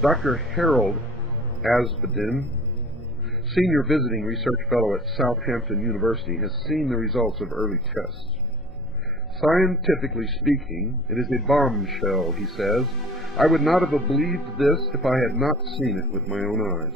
Dr. Harold Asbedin, Senior Visiting Research Fellow at Southampton University, has seen the results of early tests. Scientifically speaking, it is a bombshell, he says. I would not have believed this if I had not seen it with my own eyes.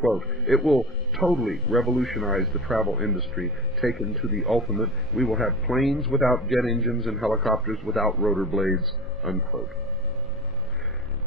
Quote, it will totally revolutionize the travel industry, taken to the ultimate. We will have planes without jet engines and helicopters without rotor blades, unquote.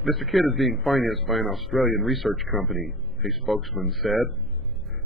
Mr. Kidd is being financed by an Australian research company, a spokesman said.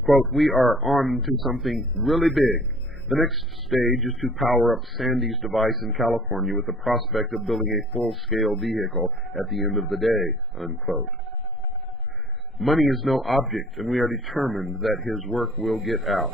Quote, we are on to something really big. The next stage is to power up Sandy's device in California with the prospect of building a full-scale vehicle at the end of the day, unquote. Money is no object, and we are determined that his work will get out.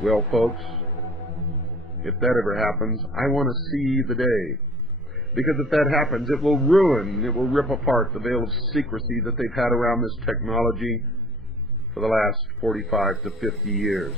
Well, folks, if that ever happens, I want to see the day. Because if that happens, it will rip apart the veil of secrecy that they've had around this technology for the last 45 to 50 years.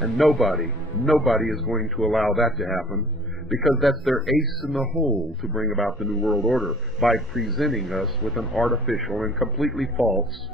And nobody is going to allow that to happen, because that's their ace in the hole to bring about the New World Order, by presenting us with an artificial and completely false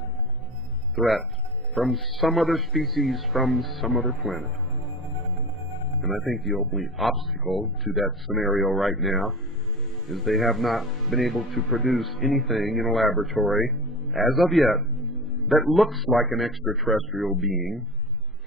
threat from some other species from some other planet. And I think the only obstacle to that scenario right now is they have not been able to produce anything in a laboratory, as of yet, that looks like an extraterrestrial being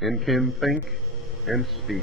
and can think and speak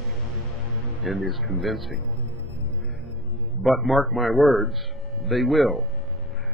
and is convincing. But mark my words, they will.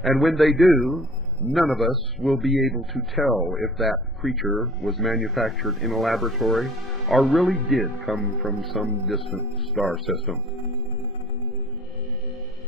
And when they do, none of us will be able to tell if that creature was manufactured in a laboratory or really did come from some distant star system.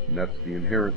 And that's the inherent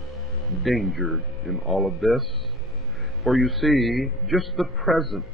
danger in all of this. For you see, just the presence,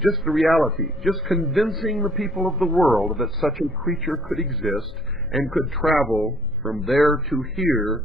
just the reality, just convincing the people of the world that such a creature could exist and could travel from there to here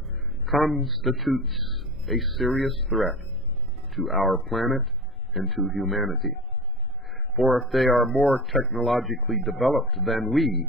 constitutes a serious threat to our planet and to humanity. For if they are more technologically developed than we,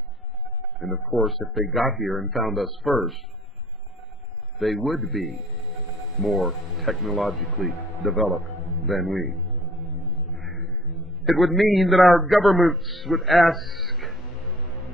and of course if they got here and found us first, they would be more technologically developed than we. It would mean that our governments would ask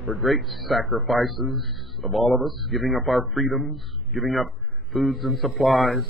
for great sacrifices of all of us, giving up our freedoms, giving up foods and supplies,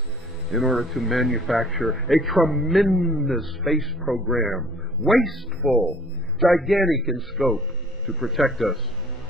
in order to manufacture a tremendous space program, wasteful, gigantic in scope, to protect us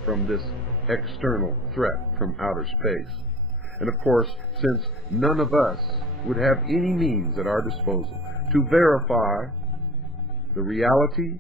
from this external threat from outer space. And of course, since none of us would have any means at our disposal to verify the reality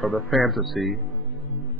or the fantasy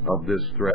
of this threat,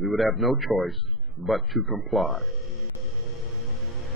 we would have no choice but to comply.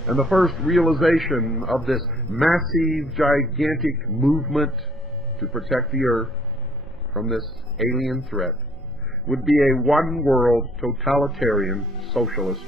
And the first realization of this massive, gigantic movement to protect the Earth from this alien threat would be a one-world, totalitarian, socialist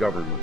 government.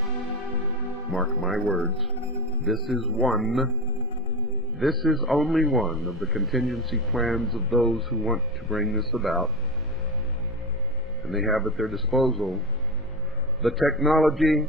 Mark my words, this is only one of the contingency plans of those who want to bring this about. And they have at their disposal the technology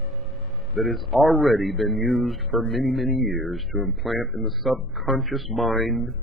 that has already been used for many, many years to implant in the subconscious mind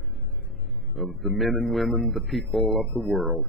of the men and women, the people of the world,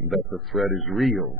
that the threat is real,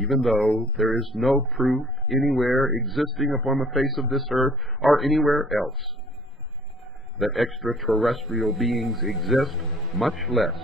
even though there is no proof anywhere existing upon the face of this earth or anywhere else that extraterrestrial beings exist, much less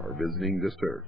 are visiting this earth.